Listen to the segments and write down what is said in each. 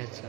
अच्छा,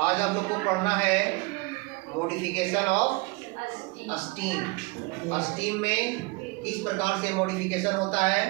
आज हम लोग को पढ़ना है मॉडिफिकेशन ऑफ स्टीम। स्टीम में किस प्रकार से मॉडिफिकेशन होता है,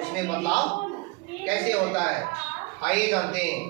उसमें बदलाव कैसे होता है, आइए जानते हैं।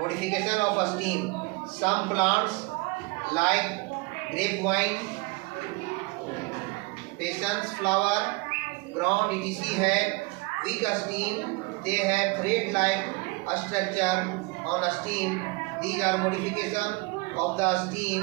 Modification of stem. Some plants like grape vine, passion flower, ground etc have weak steam. They have thread-like structure on steam. These are modification of the steam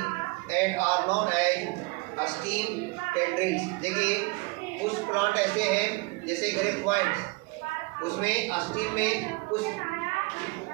and are known as steam tendrils. देखिए कुछ plant ऐसे हैं जैसे grep wine, उसमें steam में कुछ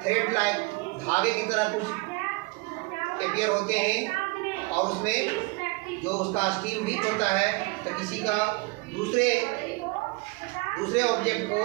thread like धागे की तरह कुछ अपीयर होते हैं और उसमें जो उसका स्टीम वीक होता है तो किसी का दूसरे ऑब्जेक्ट को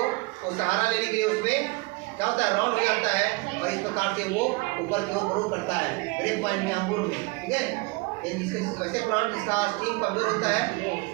सहारा लेने के लिए उसमें क्या होता है, राउंड हो जाता है और इस प्रकार से वो ऊपर की ओर ग्रो करता है। ग्रेप वाइन में, अंगूर में, ठीक है। वैसे प्लांट जिसका स्टीम कमजोर होता है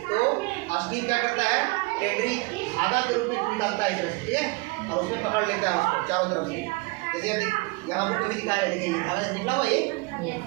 तो स्टीम क्या करता है, टेंडरी धागा के रूप में निकालता है इस तरह से, ठीक है, और उसमें पकड़ लेता है उसको चारों तरफ से। जैसे यहाँ बुक में दिखाया है, देखिए धागा से निकला हुआ ये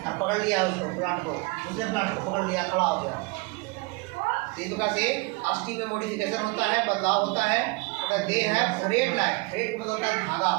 और पकड़ लिया उसको, प्लांट को, दूसरे प्लांट को पकड़ लिया, खड़ा हो गया। इस प्रकार से स्टीम में मॉडिफिकेशन होता है, बदलाव होता है। They have thread like, thread मतलब होता है धागा,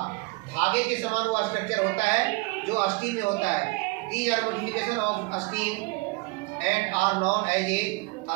धागे के समान वो स्ट्रक्चर होता है जो स्टीम में होता है। These are modification of stem and are known as a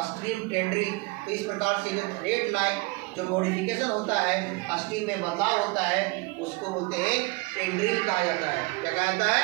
stem tendrils. तो इस प्रकार से जो थ्रेड लाइक जो मॉडिफिकेशन होता है, स्टीम में बदलाव होता है, उसको बोलते हैं टेंडरिंग कहा जाता है। क्या कहा जाता है,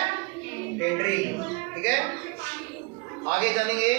टेंडरिंग, ठीक है। आगे जानेंगे।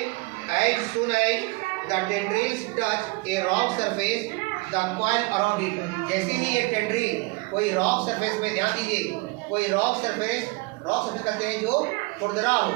As soon as the tendrils touch a rock surface, the coil around it. जैसे ही ये टेंड्रिल कोई रॉक सरफेस में, ध्यान दीजिए, कोई रॉक सरफेस कहते हैं जो खुरदरा हो,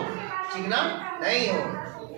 चिकना नहीं हो,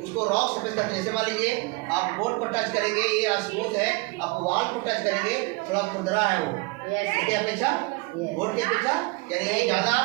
उसको रॉक सरफेस कहते हैं। जैसे मान लीजिए आप बोर्ड को टच करेंगे, ये स्मूथ है, आप वॉल को टच करेंगे, थोड़ा खुरदरा है वो, इसके अपेक्षा बोर्ड की अपेक्षा, यानी ये ज़्यादा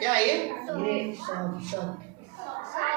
क्या है,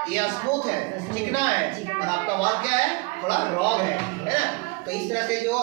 ये स्मूथ है, चिकना है, और आपका वाल क्या है, थोड़ा रॉग है ना। तो इस तरह से जो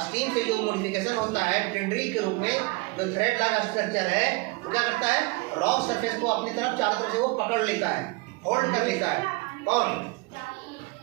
स्टीम से जो मॉडिफिकेशन होता है टेंड्रिल के रूप में, जो थ्रेड लाइक स्ट्रक्चर है, वो क्या करता है, रॉक सरफेस को अपनी तरफ चारों तरफ से वो पकड़ लेता है, होल्ड कर लेता है। कौन,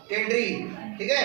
टेंड्रिल, ठीक है।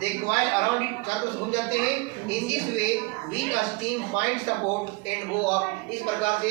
दे कॉइल अराउंड इट, चारों तरफ घूम जाते हैं। In this way weak stem find support and go up. इस प्रकार से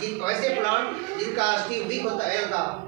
जिन ऐसे प्लांट जिनका स्टीम वीक होता है, बार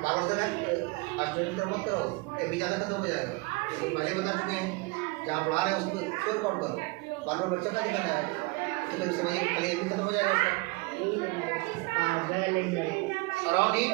बार मत करो, भी ज़्यादा खत्म हो जाएगा, तो पहले बता चुके हैं, जहाँ पढ़ा रहे हैं उसको रिकॉर्ड करो, बार बार बच्चों का दिखाना है, तो फिर समझिए पहले भी खत्म हो जाएगा उसका। Around it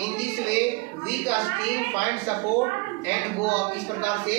in this way weak stem find support and go up. इस प्रकार से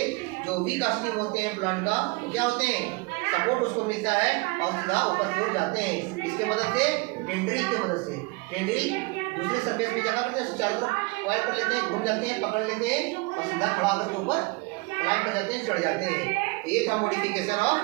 जो वीक स्टीम होते हैं प्लांट का, क्या होते हैं, सपोर्ट उसको मिलता है और सीधा ऊपर की ओर जाते हैं। इसके मदद से, टेंड्रिल की मदद से, टेंड्रिल दूसरे सरफेस में जगह करते हैं, चारों तरफ कॉइल कर लेते हैं, घूम जाते हैं, पकड़ लेते हैं और सीधा खड़ा होकर ऊपर क्लाइंब कर जाते हैं, चढ़ जाते हैं। ये था मॉडिफिकेशन ऑफ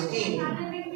स्टीम।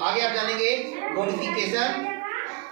आगे आप जानेंगे modification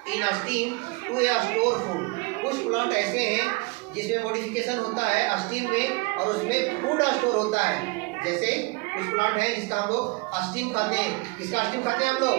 in stem to a store food. कुछ प्लांट ऐसे हैं जिसमें मॉडिफिकेशन होता है स्टीम में और उसमें फूड स्टोर होता है। जैसे कुछ प्लांट है जिसका हम लोग स्टीम खाते हैं। किसका स्टीम खाते हैं हम लोग,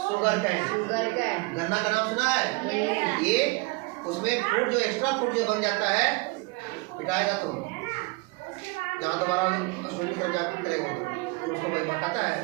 शुगर कैन, गन्ना का नाम सुना है। ये उसमें फूड जो एक्स्ट्रा फूड जो बन जाता है, बिठाएगा तो जहाँ दोबारा स्टूडेंट की तरफ जाकर करेगा तो उसको भाई बताता है,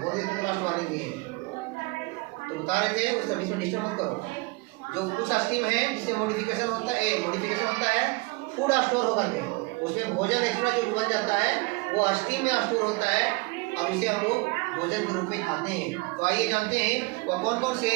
बोल देते क्लास वाले की तो बता रहे थे, उस सर्विस में डिस्टर्ब मत करो। जो कुछ स्टीम है जिससे मॉडिफिकेशन होता है फूड स्टोर होकर के, उसमें भोजन एक्स्ट्रा जो बन जाता है वो स्टीम में स्टोर होता है और उसे हम लोग भोजन के रूप में खाते हैं। तो आइए जानते हैं वह कौन कौन से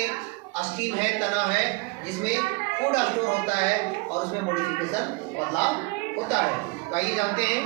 स्टीम है, तना है जिसमें फूड स्टोर होता है और उसमें मॉडिफिकेशन बदलाव होता है। तो आइए जानते हैं।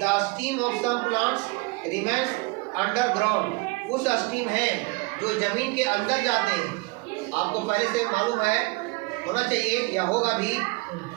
The stem of some plants remains underground. कुछ स्टीम है जो जमीन के अंदर जाते हैं। आपको पहले से मालूम है, होना चाहिए या होगा भी,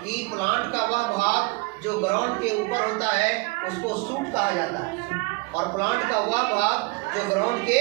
कि प्लांट का वह भाग जो ग्राउंड के ऊपर होता है उसको सूट कहा जाता है और प्लांट का वह भाग जो ग्राउंड के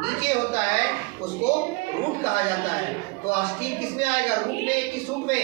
नीचे होता है उसको रूट कहा जाता है। तो स्टीम किस में आएगा, रूट में कि सूट में?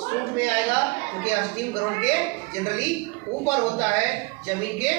सूट में आएगा, क्योंकि स्टीम ग्राउंड के जनरली ऊपर होता है, जमीन के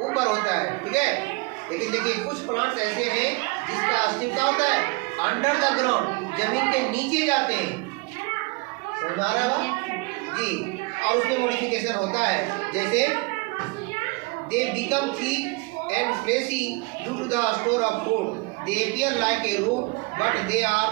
ऊपर होता है, ठीक है। लेकिन देखिए कुछ प्लांट्स ऐसे हैं अंडर द ग्राउंड, जमीन के नीचे जाते हैं। समझ में आ रहा है जी। और उसमें मॉडिफिकेशन होता है, जैसे they become thick and fleshy due to the store of food, they appear like a root but they are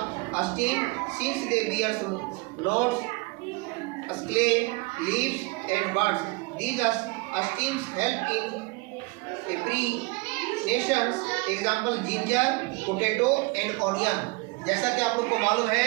stem since they bear nodes, clay, leaves and buds. These stems help in preparations. Example ginger, potato and onion. जैसा कि आप लोग को मालूम है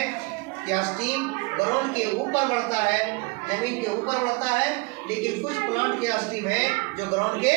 कि steam ground के ऊपर बढ़ता है, जमीन के ऊपर बढ़ता है, लेकिन कुछ प्लांट के स्टीम है जो ग्राउंड के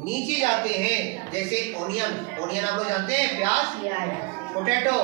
नीचे जाते हैं, जैसे ओनियन। ओनियन आप लोग जानते हैं, प्याज, पोटैटो,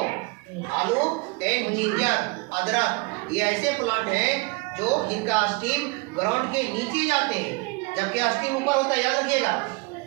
आलू एंड जिंजर, अदरक। ये ऐसे प्लांट हैं जो जिनका स्टीम ग्राउंड के नीचे जाते हैं, जबकि स्टीम ऊपर होता है, याद रखिएगा।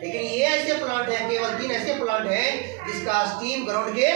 लेकिन ये ऐसे प्लांट हैं, केवल 3 ऐसे प्लांट हैं जिसका स्टीम ग्राउंड के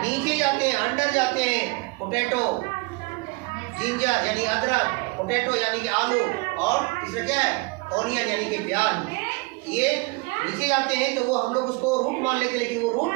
नीचे जाते हैं, अंडर जाते हैं। पोटैटो, जिंजर यानी अदरक, पोटैटो यानी कि आलू, और तीसरा क्या है, ऑनियन यानी कि प्याज। ये नीचे जाते हैं तो वो हम लोग उसको रूट मान लेते हैं, लेकिन वो रूट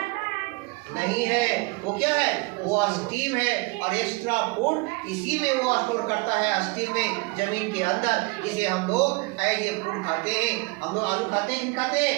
नहीं है, वो क्या है, वो स्टीम है। और एक्स्ट्रा फूड इसी में वो स्टोर करता है, स्टीम में, जमीन के अंदर, जिसे हम लोग एज ए फूड खाते हैं। हम लोग आलू खाते हैं कि खाते हैं,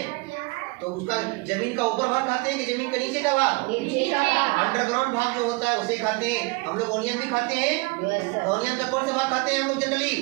तो उसका जमीन का ऊपर भाग खाते हैं कि जमीन के नीचे का भाग, अंडरग्राउंड भाग जो होता है उसे खाते हैं। हम लोग ऑनियन भी खाते हैं। ऑनियन का कौन सा भाग खाते हैं हम लोग जनरली,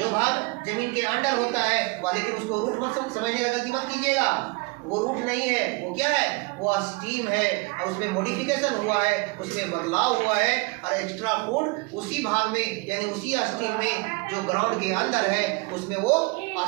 जो भाग जमीन के अंडर होता है, लेकिन उसको रूट मत समझने का गलती मत कीजिएगा, वो रूट नहीं है, वो क्या है, वो स्टीम है। और उसमें मॉडिफिकेशन हुआ है, उसमें बदलाव हुआ है, और एक्स्ट्रा फूड उसी भाग में यानी उसी स्टीम में जो ग्राउंड के अंदर है उसमें वो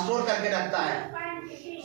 स्टोर करके रखता है।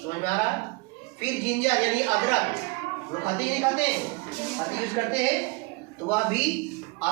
समझ में आ रहा है। फिर जिंजर यानी अदरक, लोग खाते ही नहीं खाते हैं, यूज करते हैं, तो वह भी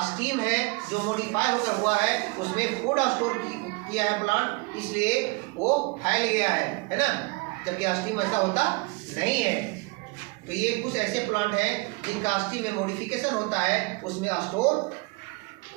स्टीम है जो मॉडिफाई होकर हुआ है, उसमें फूड स्टोर किया है प्लांट, इसलिए वो फैल गया है ना, जबकि स्टीम ऐसा होता नहीं है। तो ये कुछ ऐसे प्लांट हैं जिनका स्टीम में मॉडिफिकेशन होता है, उसमें स्टोर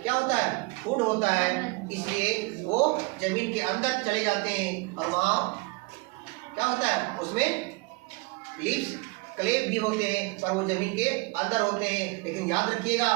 क्या होता है, फूड होता है, इसलिए वो जमीन के अंदर चले जाते हैं। और वहाँ क्या होता है, उसमें लीव्स, क्ले भी होते हैं, पर वो जमीन के अंदर होते हैं। लेकिन याद रखिएगा,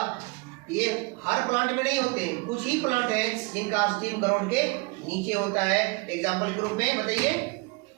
ये हर प्लांट में नहीं होते, कुछ ही प्लांट हैं जिनका स्टीम ग्राउंड के नीचे होता है। एग्जाम्पल के रूप में बताइए,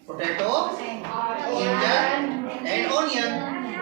पोटैटो, जिंजर एंड ऑनियन।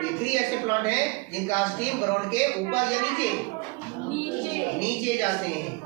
ये 3 ऐसे प्लांट हैं जिनका स्टीम ग्राउंड के ऊपर या नीचे जाते हैं,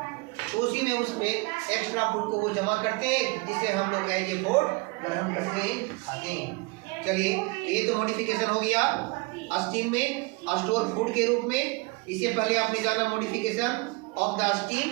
तो उसी में उसमें एक्स्ट्रा फूड को वो जमा करते हैं, जिसे हम लोग एज ए फूड ग्रहण करते हैं, खाते हैं। चलिए, ये तो मॉडिफिकेशन हो गया स्टीम में स्टोर फूड के रूप में। इससे पहले आपने जाना मॉडिफिकेशन ऑफ द स्टीम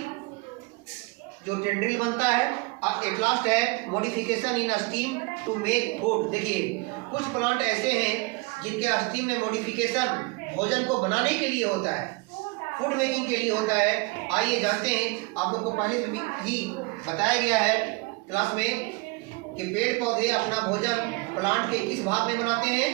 जो टेंड्रिल बनता है। एट लास्ट है modification in stem to make food. देखिए, कुछ प्लांट ऐसे हैं जिनके स्टीम में मॉडिफिकेशन भोजन को बनाने के लिए होता है, फूड मेकिंग के लिए होता है। आइए जानते हैं, आप लोग को पहले से भी बताया गया है क्लास में कि पेड़ पौधे अपना भोजन प्लांट के किस भाग में बनाते हैं,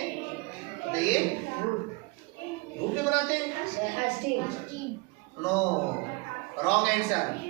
बताइए, रूट में बनाते हैं? No, wrong answer.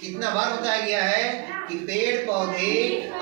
कितना बार बताया गया है कि पेड़ पौधे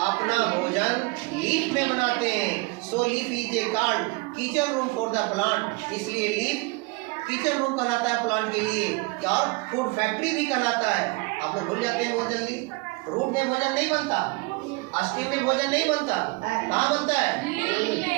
अपना भोजन लीफ में बनाते हैं। So leaf is a called kitchen room for the plant, इसलिए लीफ किचन रूम कहलाता है प्लांट के लिए, और फूड फैक्ट्री भी कहलाता है। आप लोग भूल जाते हैं बहुत जल्दी, रूट में भोजन नहीं बनता, स्टीम में भोजन नहीं बनता, कहाँ बनता है,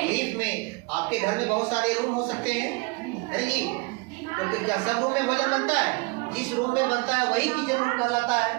लीफ में। आपके घर में बहुत सारे रूम हो सकते हैं, है जी, तो क्या सब रूम में भोजन बनता है? जिस रूम में बनता है वही किचन रूम कहलाता है।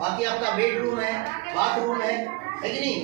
बाकी आपका बेडरूम है, बाथरूम है कि नहीं,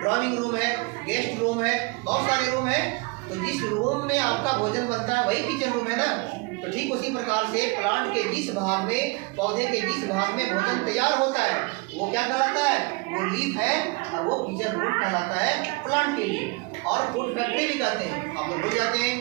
ड्राइंग रूम है, गेस्ट रूम है, बहुत सारे रूम है, तो जिस रूम में आपका भोजन बनता है वही किचन रूम है ना। तो ठीक उसी प्रकार से प्लांट के जिस भाग में, पौधे के जिस भाग में भोजन तैयार होता है वो क्या कहलाता है, वो लीफ है, और वो किचन रूम कहलाता है प्लांट के लिए। और फूड फैक्ट्री भी कहते हैं, आप लोग भूल जाते हैं।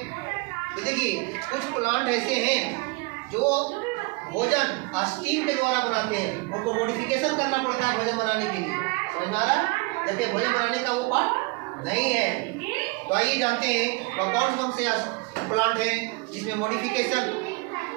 तो देखिए, कुछ प्लांट ऐसे हैं जो भोजन स्टीम के द्वारा बनाते हैं, उनको मॉडिफिकेशन करना पड़ता है भोजन बनाने के लिए, समझ में आ रहा, जबकि भोजन बनाने का वो पार्ट नहीं है। तो आइए जानते हैं वो कौन से प्लांट हैं जिसमें मॉडिफिकेशन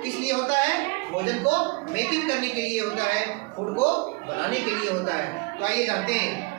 किस लिए होता है, भोजन को मेकिंग करने के लिए होता है, फूड को बनाने के लिए होता है। तो आइए जानते हैं।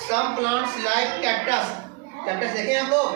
Some plants like cactus cactus देखे हम लोग,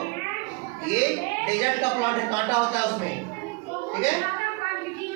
ये डेजर्ट का प्लांट है, कांटा होता है उसमें, ठीक है,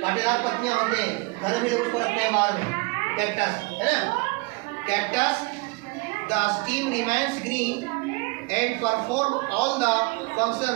कांटेदार पत्तियां होते हैं, घर में लोग उसको रखते हैं बाहर में, कैक्टस है ना। Cactus the steam remains green and perform all the function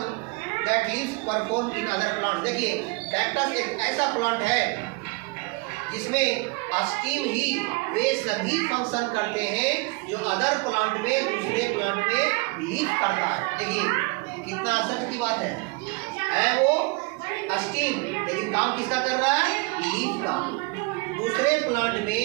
that leaves perform in other plant. देखिए कैक्टस एक ऐसा प्लांट है जिसमें स्टीम ही वे सभी फंक्शन करते हैं जो अदर प्लांट में, दूसरे प्लांट में लीव करता है। देखिए कितना असर की बात है वो स्टीम, लेकिन काम किसका कर रहा है, लीफ का। दूसरे प्लांट में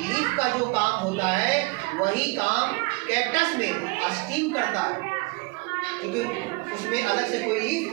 लीफ का जो काम होता है वही काम कैक्टस में स्टीम करता है, क्योंकि उसमें अलग से कोई लीफ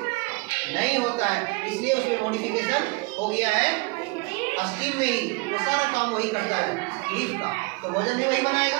नहीं होता है, इसलिए उसमें मॉडिफिकेशन हो गया है। स्टीम में ही वो सारा काम वही करता है लीफ का, तो भोजन भी वही बनाएगा,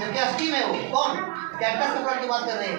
जबकि स्टीम है वो कौन, कैक्टस का प्लांट की बात कर रहे हैं।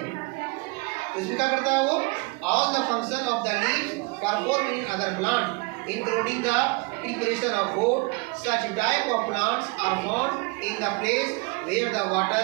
तो इसमें क्या करता है वो, all the function of the leaf perform in other plant including the preparation of food. Such type of plants are found in the place where the water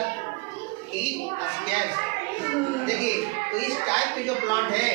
is scarce. देखिए तो इस टाइप के जो प्लांट है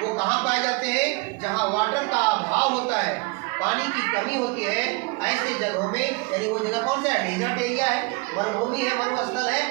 वो कहाँ पाए जाते हैं, जहाँ वाटर का अभाव होता है, पानी की कमी होती है, ऐसे जगहों में, यानी वो जगह कौन सा है, डेजर्ट एरिया है, मरुभूमि है, मरुस्थल है,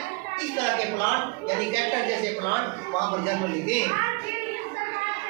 इस तरह के प्लांट यानी कैक्टस जैसे प्लांट वहाँ पर जन्म लेते हैं।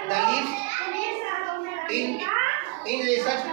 The leaves in such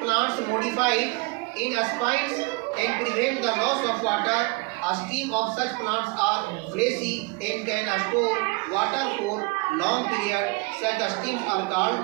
plants modified in spines and prevent the loss of water. A stem of such plants are fleshy and can store water for long period. Such stems are called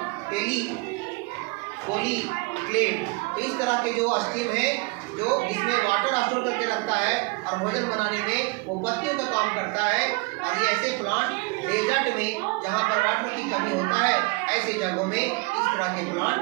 polyclade. तो इस तरह के जो steam है जो जिसमें water store करके रखता है और भोजन बनाने में वो पत्तियों का काम करता है, और ये ऐसे प्लांट डेजर्ट में जहाँ पर वाटर की कमी होता है ऐसे जगहों में इस तरह के प्लांट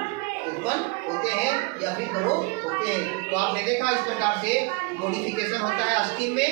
उत्पन्न होते हैं या फिर ग्रो होते हैं। तो आपने देखा इस प्रकार से मॉडिफिकेशन होता है स्टीम में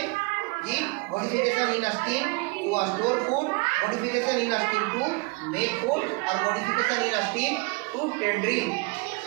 जी, modification in stem to store food, modification in stem to make food, और modification in stem to tendering,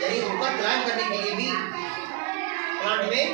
यानी ऊपर क्लाइम करने के लिए भी प्लांट में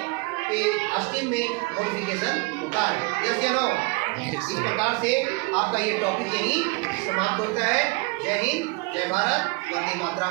स्टीम में मॉडिफिकेशन होता है। यस या नो? इस प्रकार से आपका ये टॉपिक यही समाप्त होता है। जय हिंद, जय भारत, वंदे मातरम।